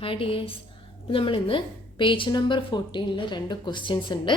Hi dears. അപ്പോൾ നമ്മൾ ഇന്ന് പേജ് നമ്പർ 14 രണ്ട് ക്വസ്റ്റ്യൻസ് ഉണ്ട്,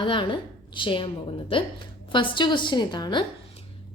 അതാണ് ചെയ്യാൻ പോകുന്നത്. ഫസ്റ്റ് ക്വസ്റ്റ്യൻ ഇതാണ്: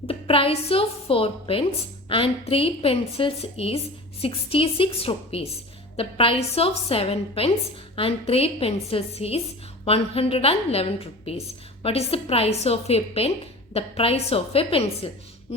the price of 4 pens and 3 pencils is 66 rupees. The price of 7 pens and 3 pencils is 111 rupees. What is the price of a pen? The price of a pencil.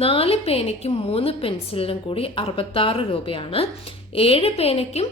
4 പേനയ്ക്കും 3 പെൻസിലിനും കൂടി 66 രൂപയാണ്. 7 പേനയ്ക്കും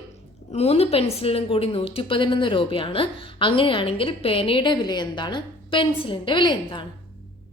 3 പെൻസിലിനും കൂടി 111 രൂപയാണ്. അങ്ങനെയാണെങ്കിൽ പേനയുടെ വില എന്താണ്, പെൻസിലിന്റെ വില എന്താണ്?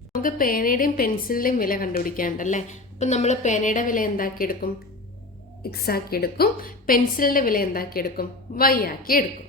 നമുക്ക് പേനയുടെയും പെൻസിലിന്റെയും വില കണ്ടുപിടിക്കാണ്ടല്ലേ. അപ്പം നമ്മൾ പേനയുടെ വില എന്താക്കിയെടുക്കും? എക്സ് ആക്കി എടുക്കും. പെൻസിലിന്റെ വില എന്താക്കിയെടുക്കും? വൈ ആക്കി എടുക്കും.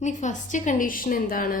ഇനി ഫസ്റ്റ് കണ്ടീഷൻ എന്താണ്?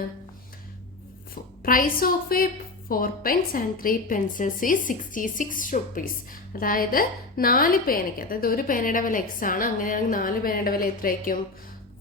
Price of a 4 pens and 3 pencils is 66 rupees. അതായത് 4 പേനയ്ക്ക്, അതായത് ഒരു പേനയുടെ വില എക്സ് ആണ്. അങ്ങനെയാണെങ്കിൽ 4 പേനയുടെ വില എത്രയായിരിക്കും?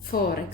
4x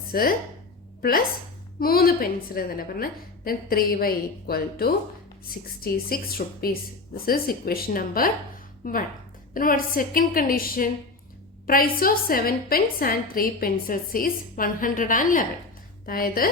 പ്ലസ് 3 പെൻസിൽ എന്നല്ലേ പറഞ്ഞത്. then 3y equal to 66 rupees. This is equation number 1. Then what is second condition? Price of 7 pens and 3 pencils is 111. അതായത്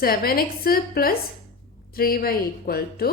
7x plus 3y equal to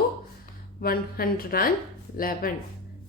111,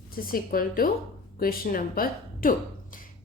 which is equal to equation number 2.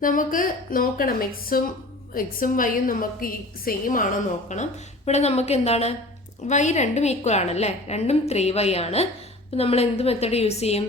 നമുക്ക് നോക്കണം എക്സും വൈയും നമുക്ക് same ആണോ നോക്കണം. ഇവിടെ നമുക്ക് എന്താണ്, വൈ രണ്ടും ഈക്വൽ ആണല്ലേ, രണ്ടും 3y ആണ്. അപ്പോൾ നമ്മൾ എന്ത് മെത്തേഡ് യൂസ് ചെയ്യും?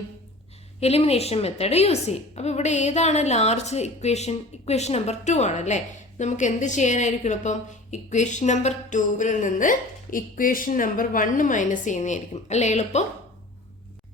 എലിമിനേഷൻ മെത്തേഡ് യൂസ് ചെയ്യും. അപ്പോൾ ഇവിടെ ഏതാണ് ലാർജ് ഇക്വേഷൻ നമ്പർ 2 ആണല്ലേ. നമുക്ക് എന്ത് ചെയ്യാനായിരിക്കും എളുപ്പം? ഇക്വേഷൻ നമ്പർ 2 നിന്ന് ഇക്വേഷൻ നമ്പർ 1 മൈനസ് ചെയ്യുന്നതായിരിക്കും അല്ലേ എളുപ്പം.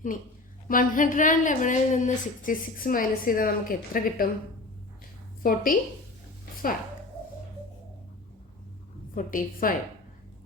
ഇനി 111 നിന്ന് 66 മൈനസ് ചെയ്താൽ നമുക്ക് എത്ര കിട്ടും? 45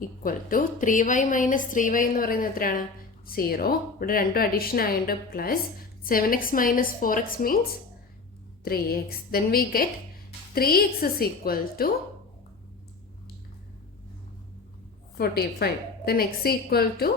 equal to 3y minus 3y എന്ന് പറയുന്നത് എത്രയാണ്? 0. ഇവിടെ രണ്ടും അഡീഷൻ ആയതുകൊണ്ട് plus 7x minus 4x means 3x. Then we get 3x is equal to 45. Then x equal to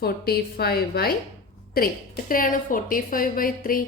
45 by 3. എത്രയാണ് 45 by 3?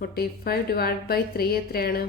45 divided by 3 എത്രയാണ്?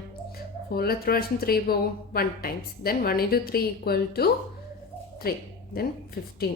4 എത്ര പ്രാവശ്യം 3 പോകും? 1 times. Then 1 into 3 equal to 3. Then 15.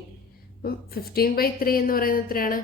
15 by 3 എന്ന് പറയുന്നത് എത്രയാണ്?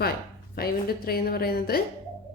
5 into 3 എന്ന് പറയുന്നത്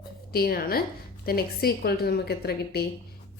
15 ആണ്. then x equal to നമുക്ക് എത്ര കിട്ടി?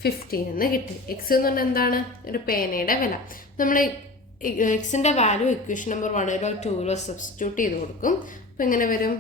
15 എന്ന് കിട്ടി. x എന്ന് പറഞ്ഞാൽ എന്താണ്? ഒരു പേനയുടെ വില. നമ്മൾ എക്സിന്റെ വാല്യൂ ഇക്വേഷൻ നമ്പർ 1 2 സബ്സ്റ്റിറ്റ്യൂട്ട് ചെയ്ത് കൊടുക്കും. അപ്പൊ എങ്ങനെ വരും?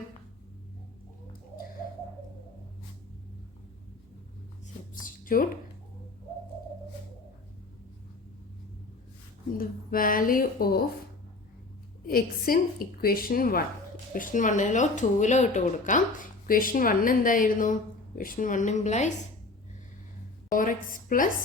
Substitute the value of x in equation 1. Equation 1 2 ഇട്ട് കൊടുക്കാം. ഇക്വേഷൻ 1 എന്തായിരുന്നു? Equation 1 implies 4x plus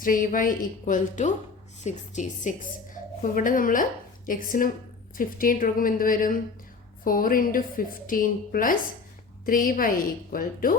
3y equal to 66. അപ്പോൾ ഇവിടെ നമ്മൾ എക്സിന് 15 ഇട്ട് കൊടുക്കുമ്പോൾ എന്ത് വരും? 4 into 15 plus 3y equal to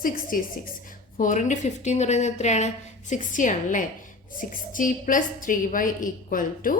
66. 4 into 15 എന്ന് പറയുന്നത് എത്രയാണ്? 60 ആണല്ലേ. 60 plus 3y equal to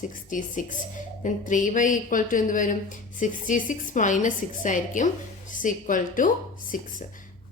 66. then 3y equal to എന്ത് വരും? 66 minus 6 ആയിരിക്കും, which is equal to 6.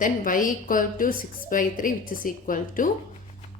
then y equal to 6 by 3, which is equal to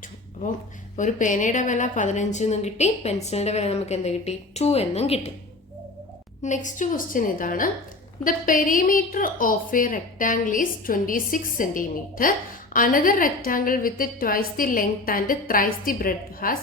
2. അപ്പം ഒരു പേനയുടെ വില 15 എന്നും കിട്ടി, പെൻസിലിന്റെ വില നമുക്ക് എന്ത് കിട്ടി? 2 എന്നും കിട്ടി. നെക്സ്റ്റ് ക്വസ്റ്റ്യൻ ഇതാണ്: the perimeter of A rectangle is 26 centimeter. Another rectangle with twice the length and thrice the breadth has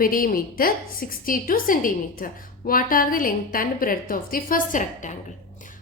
perimeter 62 centimeter. What are the length and breadth of the first rectangle?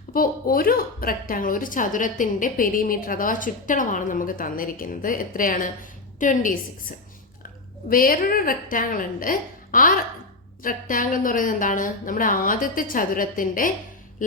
അപ്പോൾ ഒരു rectangle, ഒരു ചതുരത്തിന്റെ perimeter അഥവാ ചുറ്റളവാണ് നമുക്ക് തന്നിരിക്കുന്നത്. എത്രയാണ്? 26. വേറൊരു rectangle ഉണ്ട്. ആ റെക്ടാംഗിൾ എന്ന് പറയുന്നത് എന്താണ്? നമ്മുടെ ആദ്യത്തെ ചതുരത്തിന്റെ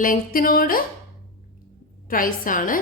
ലെങ്ത്തിനോട് ട്വൈസ് ആണ്,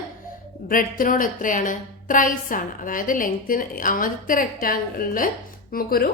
ബ്രെഡ്ത്തിനോട് എത്രയാണ്? ത്രൈസ് ആണ്. അതായത് ലെങ്ത്തിന് ആദ്യത്തെ റെക്ടാംഗിളില് നമുക്കൊരു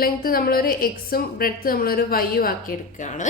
ലെങ്ത് നമ്മളൊരു എക്സും ബ്രെഡ്ത്ത് നമ്മളൊരു വൈയും ആക്കി എടുക്കുകയാണ്.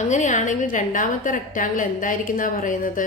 അങ്ങനെയാണെങ്കിൽ രണ്ടാമത്തെ റെക്ടാംഗിൾ എന്തായിരിക്കും എന്നാ പറയുന്നത്?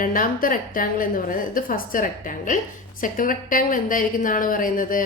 രണ്ടാമത്തെ റെക്ടാംഗിൾ എന്ന് പറയുന്നത് ഇത് ഫസ്റ്റ് റെക്ടാംഗിൾ. സെക്കൻഡ് റെക്ടാംഗിൾ എന്തായിരിക്കും എന്നാണ് പറയുന്നത്?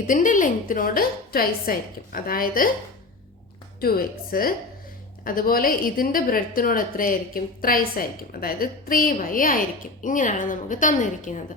ഇതിന്റെ ലെങ്ത്തിനോട് ട്വൈസ് ആയിരിക്കും. അതായത് 2x അതുപോലെ ഇതിന്റെ ബ്രെഡ്ത്തിനോട് എത്രയായിരിക്കും? ത്രൈസ് ആയിരിക്കും, അതായത് 3y ആയിരിക്കും. ഇങ്ങനെയാണ് നമുക്ക് തന്നിരിക്കുന്നത്.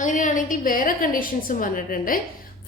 അങ്ങനെയാണെങ്കിൽ വേറെ കണ്ടീഷൻസും പറഞ്ഞിട്ടുണ്ട്.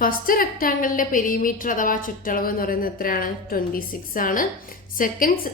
ഫസ്റ്റ് റെക്ടാങ്കിളിന്റെ പെരിമീറ്റർ അഥവാ ചുറ്റളവ് എന്ന് പറയുന്നത് എത്രയാണ്? 26 ആണ്. സെക്കൻഡ്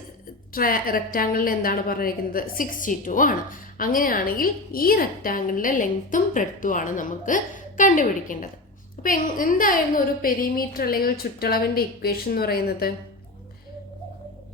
റെക്ടാങ്കിളിൽ എന്താണ് പറഞ്ഞിരിക്കുന്നത്? 62 ആണ്. അങ്ങനെയാണെങ്കിൽ ഈ റെക്ടാങ്കിളിന്റെ ലെങ്ത്തും ബ്രെഡ്ത്തും ആണ് നമുക്ക് കണ്ടുപിടിക്കേണ്ടത്. അപ്പൊ എന്തായിരുന്നു ഒരു പെരിമീറ്റർ അല്ലെങ്കിൽ ചുറ്റളവിന്റെ ഇക്വേഷൻ എന്ന് പറയുന്നത്?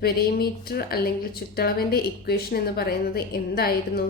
പെരിമീറ്റർ അല്ലെങ്കിൽ ചുറ്റളവിന്റെ ഇക്വേഷൻ എന്ന് പറയുന്നത് എന്തായിരുന്നു?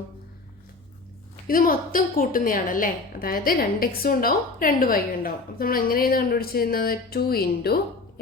ഇത് മൊത്തം കൂട്ടുന്നതാണ് അല്ലേ? അതായത് 2x ഉണ്ടാവും 2y ഉണ്ടാവും. അപ്പൊ നമ്മൾ എങ്ങനെയാണ് കണ്ടുപിടിച്ചിരുന്നത്? 2 ×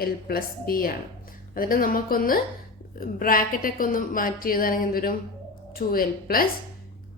L + B ആണ്. അതിന് നമുക്കൊന്ന് ബ്രാക്കറ്റ് ഒക്കെ ഒന്ന് മാറ്റി എഴുതാണെങ്കിൽ എന്തുവരും? 2L +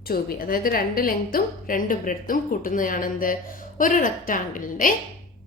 2B. അതായത് 2 ലെങ്ത്തും 2 ബ്രെഡ്ത്തും കൂട്ടുന്നതാണ് എന്ത്? ഒരു റെക്ടാങ്കിളിന്റെ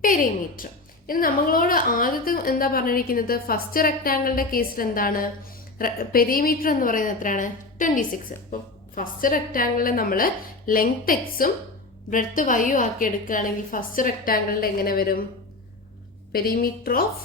പെരിമീറ്റർ. ഇനി നമ്മളോട് ആദ്യത്തെ എന്താ പറഞ്ഞിരിക്കുന്നത്? ഫസ്റ്റ് റെക്ടാങ്കിളിന്റെ കേസിൽ എന്താണ്? പെരിമീറ്റർ എന്ന് പറയുന്നത് എത്രയാണ്? 26. അപ്പൊ ഫസ്റ്റ് റെക്ടാങ്കിളിൽ നമ്മൾ ലെങ്ത് എക്സും ബ്രെഡ്ത്ത് വൈയും ആക്കി എടുക്കുകയാണെങ്കിൽ ഫസ്റ്റ് റെക്ടാങ്കിളിന്റെ എങ്ങനെ വരും? പെരിമീറ്റർ ഓഫ്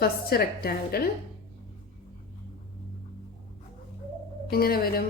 ഫസ്റ്റ് റെക്ടാങ്കിൾ എങ്ങനെ വരും?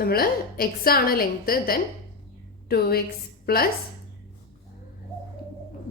നമ്മൾ എക്സ് ആണ് length, then 2x plus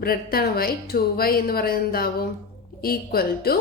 breadth ആണ് y, 2y എന്ന് പറയുന്നത് എന്താവും? Equal to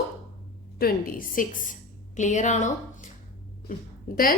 26. ക്ലിയർ ആണോ? Then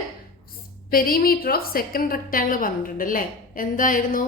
perimeter of second rectangle പറഞ്ഞിട്ടുണ്ട് അല്ലേ? എന്തായിരുന്നു?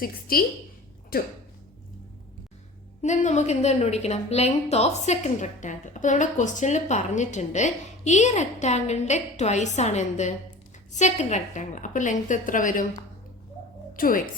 62. ദെൻ നമുക്ക് എന്ത് കണ്ടുപിടിക്കണം? Length of second rectangle. അപ്പൊ നമ്മുടെ ക്വസ്റ്റ്യനിൽ പറഞ്ഞിട്ടുണ്ട് ഈ റെക്ടാങ്കിളിന്റെ ട്വൈസ് ആണ് എന്ത്? Second rectangle. അപ്പൊ ലെങ്ത് എത്ര വരും? 2x.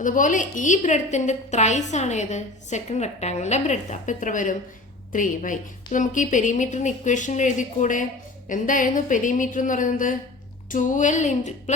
അതുപോലെ ഈ ബ്രെഡ്ത്തിന്റെ ത്രൈസ് ആണ് ഏത്? സെക്കൻഡ് റെക്ടാങ്കിളിന്റെ ബ്രെഡ്ത്ത്. അപ്പൊ എത്ര വരും? 3y. നമുക്ക് ഈ പെരിമീറ്ററിന്റെ ഇക്വേഷനിൽ എഴുതിക്കൂടെ? എന്തായിരുന്നു പെരിമീറ്റർ എന്ന് പറയുന്നത്? 2L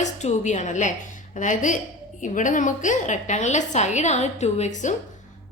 + 2B ആണല്ലേ? അതായത് ഇവിടെ നമുക്ക് റെക്ടാങ്കിളിന്റെ സൈഡ് ആണ് 2x-ഉം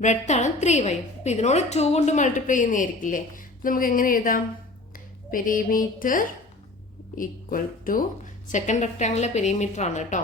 ബ്രെഡ്ത്ത് ആണ് 3y. അപ്പൊ ഇതിനോട് 2 കൊണ്ട് മൾട്ടിപ്ലൈ ചെയ്യുന്നതായിരിക്കില്ലേ? നമുക്ക് എങ്ങനെ എഴുതാം? പെരിമീറ്റർ ഈക്വൽ ടു സെക്കൻഡ് റെക്ടാങ്കിളിലെ പെരിമീറ്റർ ആണ് കേട്ടോ.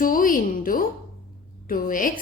2 × 2x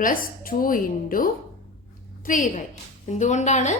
+ 2 × 3y. എന്തുകൊണ്ടാണ്?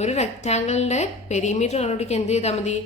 ഒരു റെക്ടാങ്കിളിന്റെ പെരിമീറ്റർ കണ്ടുപിടിക്കാൻ എന്ത് ചെയ്താൽ മതി?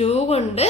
2 കൊണ്ട്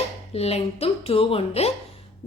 ലെങ്ത്തും 2 കൊണ്ട്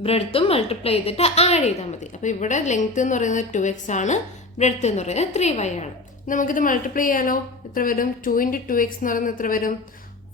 ബ്രെഡ്ത്തും മൾട്ടിപ്ലൈ ചെയ്തിട്ട് ആഡ് ചെയ്താൽ മതി. അപ്പൊ ഇവിടെ ലെങ്ത് എന്ന് പറയുന്നത് 2x ആണ്, ബ്രെഡ്ത്ത് എന്ന് പറയുന്നത് 3y ആണ്. നമുക്കിത് മൾട്ടിപ്ലൈ ചെയ്യാലോ? എത്ര വരും? 2 × 2x എന്ന് പറയുന്നത് എത്ര വരും?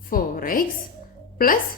4x പ്ലസ്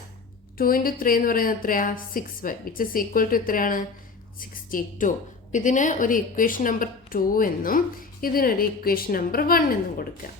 2 × 3 എന്ന് പറയുന്നത് എത്രയാ? 6y, which is equal to എത്രയാണ്? 62. ഇതിന് ഒരു ഇക്വേഷൻ നമ്പർ 2 എന്നും ഇതിനൊരു ഇക്വേഷൻ നമ്പർ 1 എന്നും കൊടുക്കാം.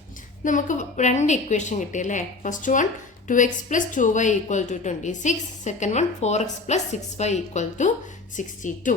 നമുക്ക് രണ്ട് ഇക്വേഷൻ കിട്ടിയല്ലേ? First one 2x + 2y = 26. Second one 4x + 6y = 62.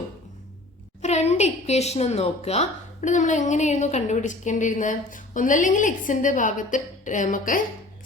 രണ്ട് ഇക്വേഷനും നോക്കുക. ഇവിടെ നമ്മൾ എങ്ങനെയായിരുന്നു കണ്ടുപിടിക്കേണ്ടിയിരുന്നത്? ഒന്നല്ലെങ്കിൽ എക്സിന്റെ ഭാഗത്ത് ടേം ഒക്കെ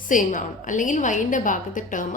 സെയിം ആവണം, അല്ലെങ്കിൽ വൈന്റെ ഭാഗത്ത് ടേം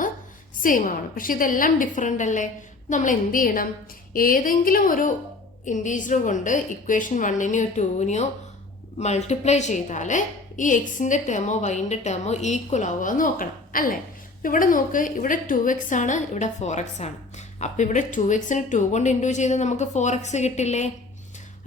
സെയിം ആവണം. പക്ഷെ ഇതെല്ലാം ഡിഫറെന്റ് അല്ലേ? നമ്മൾ എന്ത് ചെയ്യണം? ഏതെങ്കിലും ഒരു ഇൻറ്റീജർ കൊണ്ട് ഇക്വേഷൻ 1-നെയോ 2-നെയോ മൾട്ടിപ്ലൈ ചെയ്താൽ ഈ എക്സിന്റെ ടേമോ വൈന്റെ ടേമോ ഈക്വൽ ആവുക നോക്കണം അല്ലേ? ഇവിടെ നോക്ക്, ഇവിടെ 2x ആണ്, ഇവിടെ 4x ആണ്. അപ്പൊ ഇവിടെ 2x-ന് 2 കൊണ്ട് ഇൻറ്റു ചെയ്ത് നമുക്ക് 4x കിട്ടില്ലേ?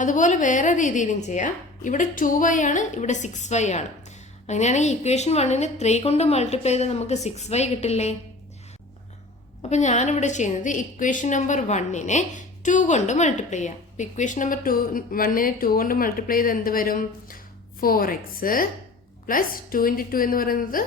അതുപോലെ വേറെ രീതിയിലും ചെയ്യാം. ഇവിടെ 2y ആണ്, ഇവിടെ 6y ആണ്. അങ്ങനെയാണെങ്കിൽ ഇക്വേഷൻ 1-നെ 3 കൊണ്ട് മൾട്ടിപ്ലൈ ചെയ്താൽ നമുക്ക് 6y കിട്ടില്ലേ? അപ്പൊ ഞാനിവിടെ ചെയ്യുന്നത് ഇക്വേഷൻ നമ്പർ 1-നെ 2 കൊണ്ട് മൾട്ടിപ്ലൈ ചെയ്യാം. ഇക്വേഷൻ നമ്പർ 1-നെ 2 കൊണ്ട് മൾട്ടിപ്ലൈ ചെയ്ത് എന്ത് വരും? 4x പ്ലസ് 2 × 2 എന്ന് പറയുന്നത്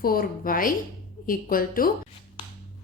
4y =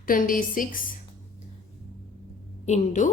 26 ×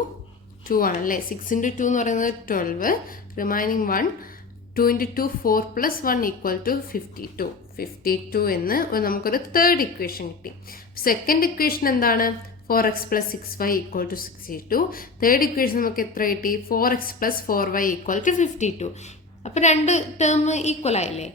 2 ആണല്ലേ? 6 × 2 എന്ന് പറയുന്നത് 12, റിമൈനിങ് 1, 2 × 2 4 + 1 = 52. 52 എന്ന് നമുക്കൊരു തേർഡ് ഇക്വേഷൻ കിട്ടി. സെക്കൻഡ് ഇക്വേഷൻ എന്താണ്? 4x + 6y = 62. തേർഡ് ഇക്വേഷൻ നമുക്ക് എത്ര കിട്ടി? 4x + 4y = 52. അപ്പൊ രണ്ട് ടേം ഈക്വൽ ആയില്ലേ?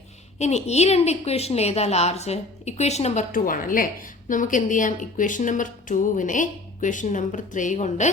ഇനി ഈ രണ്ട് ഇക്വേഷനിൽ ഏതാ ലാർജ്? ഇക്വേഷൻ നമ്പർ 2 ആണല്ലേ? നമുക്ക് എന്ത് ചെയ്യാം? ഇക്വേഷൻ നമ്പർ 2-നെ ഇക്വേഷൻ നമ്പർ 3 കൊണ്ട്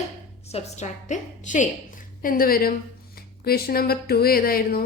സബ്സ്ട്രാക്ട് ചെയ്യാം. എന്ത് വരും? ഇക്വേഷൻ നമ്പർ 2 ഏതായിരുന്നു?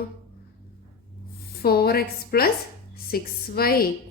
4x + 6y =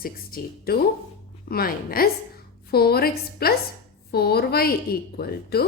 62 - 4x + 4y =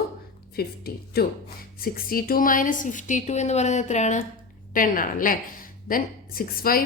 52. 62 minus 52 എന്ന് പറയുന്നത് എത്രയാണ്? 10 ആണല്ലേ. ദെൻ 6y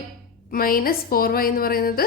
മൈനസ് 4y എന്ന് പറയുന്നത്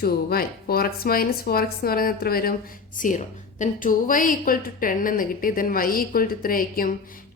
2y. 4x മൈനസ് 4x എന്ന് പറയുന്നത് എത്ര വരും? 0. ദെൻ 2y ഈക്വൽ ടു 10 എന്ന് കിട്ടി. ദെൻ y ഈക്വൽ ടു എത്ര ആയിരിക്കും?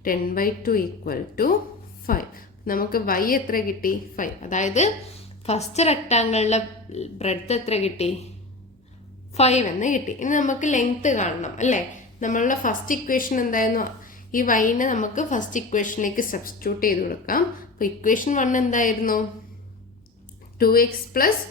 10/2 ഈക്വൽ ടു 5. നമുക്ക് y എത്ര കിട്ടി? 5. അതായത് ഫസ്റ്റ് റെക്ടാങ്കിളിലെ ബ്രെഡ്ത്ത് എത്ര കിട്ടി? 5 എന്ന് കിട്ടി. ഇനി നമുക്ക് ലെങ്ത് കാണണം അല്ലേ? നമ്മളുടെ ഫസ്റ്റ് ഇക്വേഷൻ എന്തായിരുന്നു? ഈ വൈനെ നമുക്ക് ഫസ്റ്റ് ഇക്വേഷനിലേക്ക് സബ്സ്റ്റിറ്റ്യൂട്ട് ചെയ്ത് കൊടുക്കാം. അപ്പോൾ ഇക്വേഷൻ 1 എന്തായിരുന്നു? 2x plus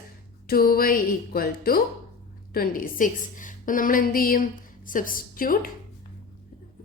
2y equal to 26. അപ്പോൾ നമ്മൾ എന്ത് ചെയ്യും? Substitute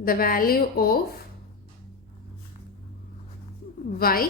the value of y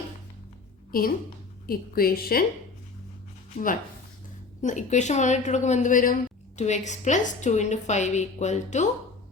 in equation 1. Equation 1 ഇട്ട് കൊടുക്കുമ്പോൾ എന്ത് വരും? 2x plus 2 into 5 equal to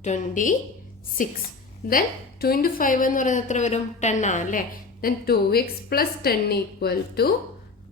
26. Then 2 into 5 എന്ന് പറയുന്നത് എത്ര വരും? 10 ആണല്ലേ. Then 2x plus 10 equal to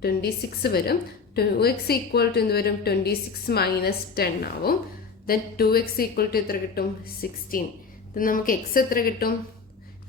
26 വരും. 2x equal to എന്ത് വരും? 26 minus 10 ആവും. Then 2x equal to എത്ര കിട്ടും? 16. Then നമുക്ക് x എത്ര കിട്ടും?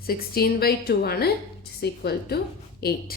16/2 ആണ്, which is equal to 8.